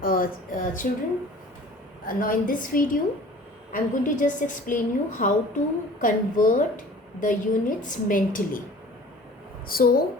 Children, now in this video I'm going to just explain you how to convert the units mentally. So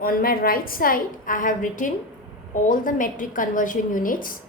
on my right side I have written all the metric conversion units.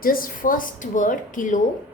Just first word kilo,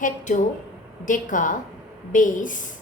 hecto, deca, base,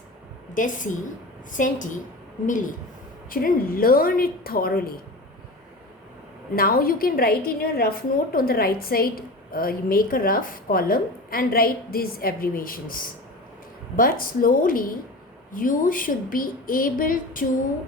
deci, centi, milli. Children, learn it thoroughly. Now you can write in your rough note on the right side, you make a rough column and write these abbreviations. But slowly you should be able to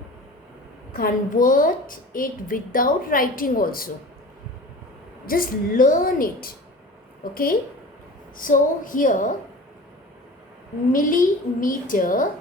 convert it without writing also. Just learn it. Okay. So here millimeter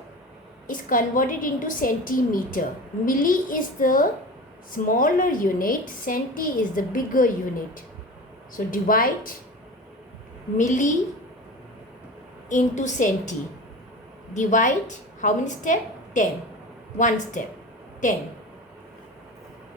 is converted into centimeter. Milli is the smaller unit, centi is the bigger unit. So divide milli into centi. Divide how many steps? 10. One step. 10.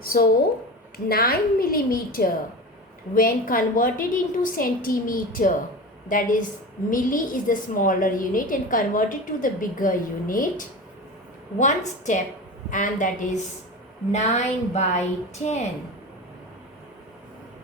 So 9 millimeter when converted into centimeter, that is milli is the smaller unit and converted to the bigger unit, one step, and that is 9 by 10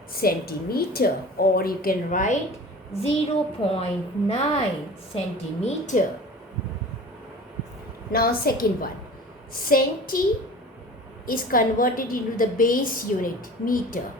centimeter, or you can write 0.9 centimeter. Now second one, centi is converted into the base unit, meter.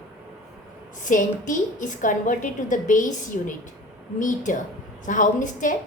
Centi is converted to the base unit, meter. So how many steps?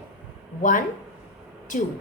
1, 2.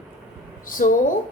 So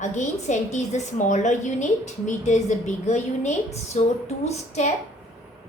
again centi is the smaller unit, meter is the bigger unit. So 2 steps.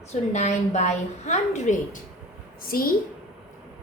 So 9 by 100. See,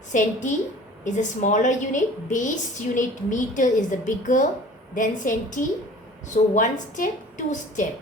centi is a smaller unit, base unit meter is the bigger than centi. So 1 step, 2 step.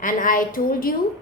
And I told you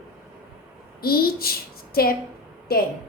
each step 10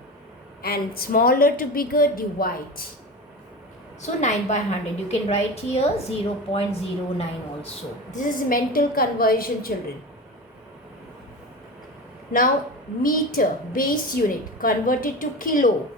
and smaller to bigger divide. So 9 by 100. You can write here 0.09 also. This is mental conversion, children. Now meter, base unit, converted to kilo.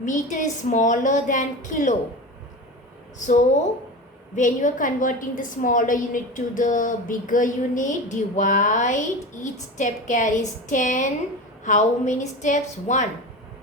Meter is smaller than kilo. So when you are converting the smaller unit to the bigger unit, divide. Each step carries 10. How many steps? 1,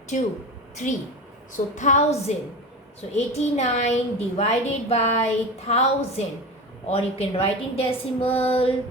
2, 3. So 1000. So 89 divided by 1000, or you can write in decimal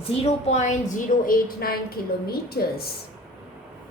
0.089 kilometers.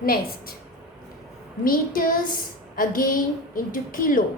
Next, meters again into kilo.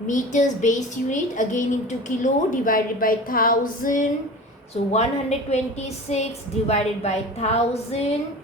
Meters base unit again into kilo divided by 1000. So 126 divided by 1000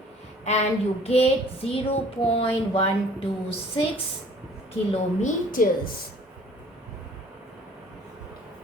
and you get 0.126 kilometers.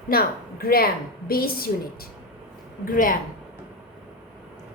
Now gram, base unit, gram,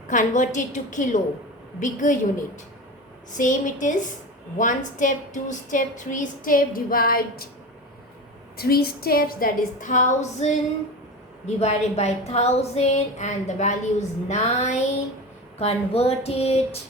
converted to kilo, bigger unit. Same it is 1 step, 2 step, 3 step, divide 3 steps, that is 1000 divided by 1000 and the value is 9. Convert it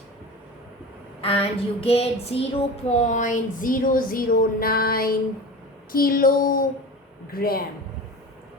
and you get 0.009 kilogram.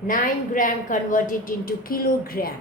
9 gram converted into kilogram.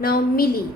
Now milli.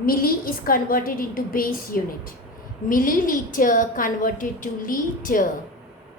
Milli is converted into base unit. Milliliter converted to liter,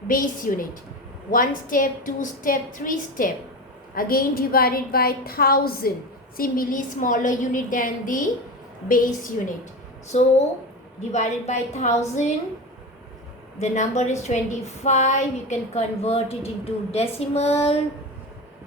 base unit. 1 step, 2 step, 3 step. Again divided by 1000. See, milli is smaller unit than the base unit. So divided by 1000. The number is 25. You can convert it into decimal.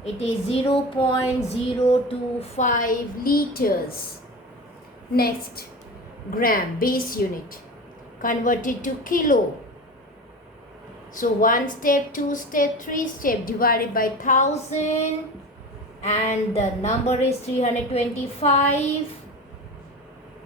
It is 0.025 liters. Next, gram, base unit, converted to kilo. So 1 step, 2 step, 3 step, divided by 1000 and the number is 325.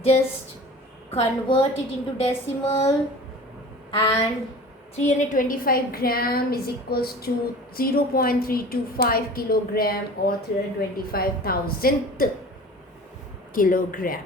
Just convert it into decimal and 325 gram is equals to 0.325 kilogram or 325,000th kilogram.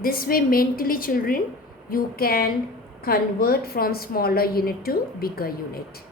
This way mentally, children, you can convert from smaller unit to bigger unit,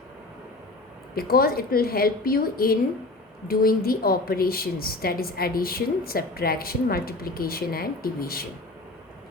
because it will help you in doing the operations, that is addition, subtraction, multiplication and division.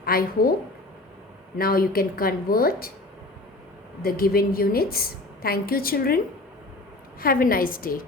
I hope now you can convert the given units. Thank you, children. Have a nice day.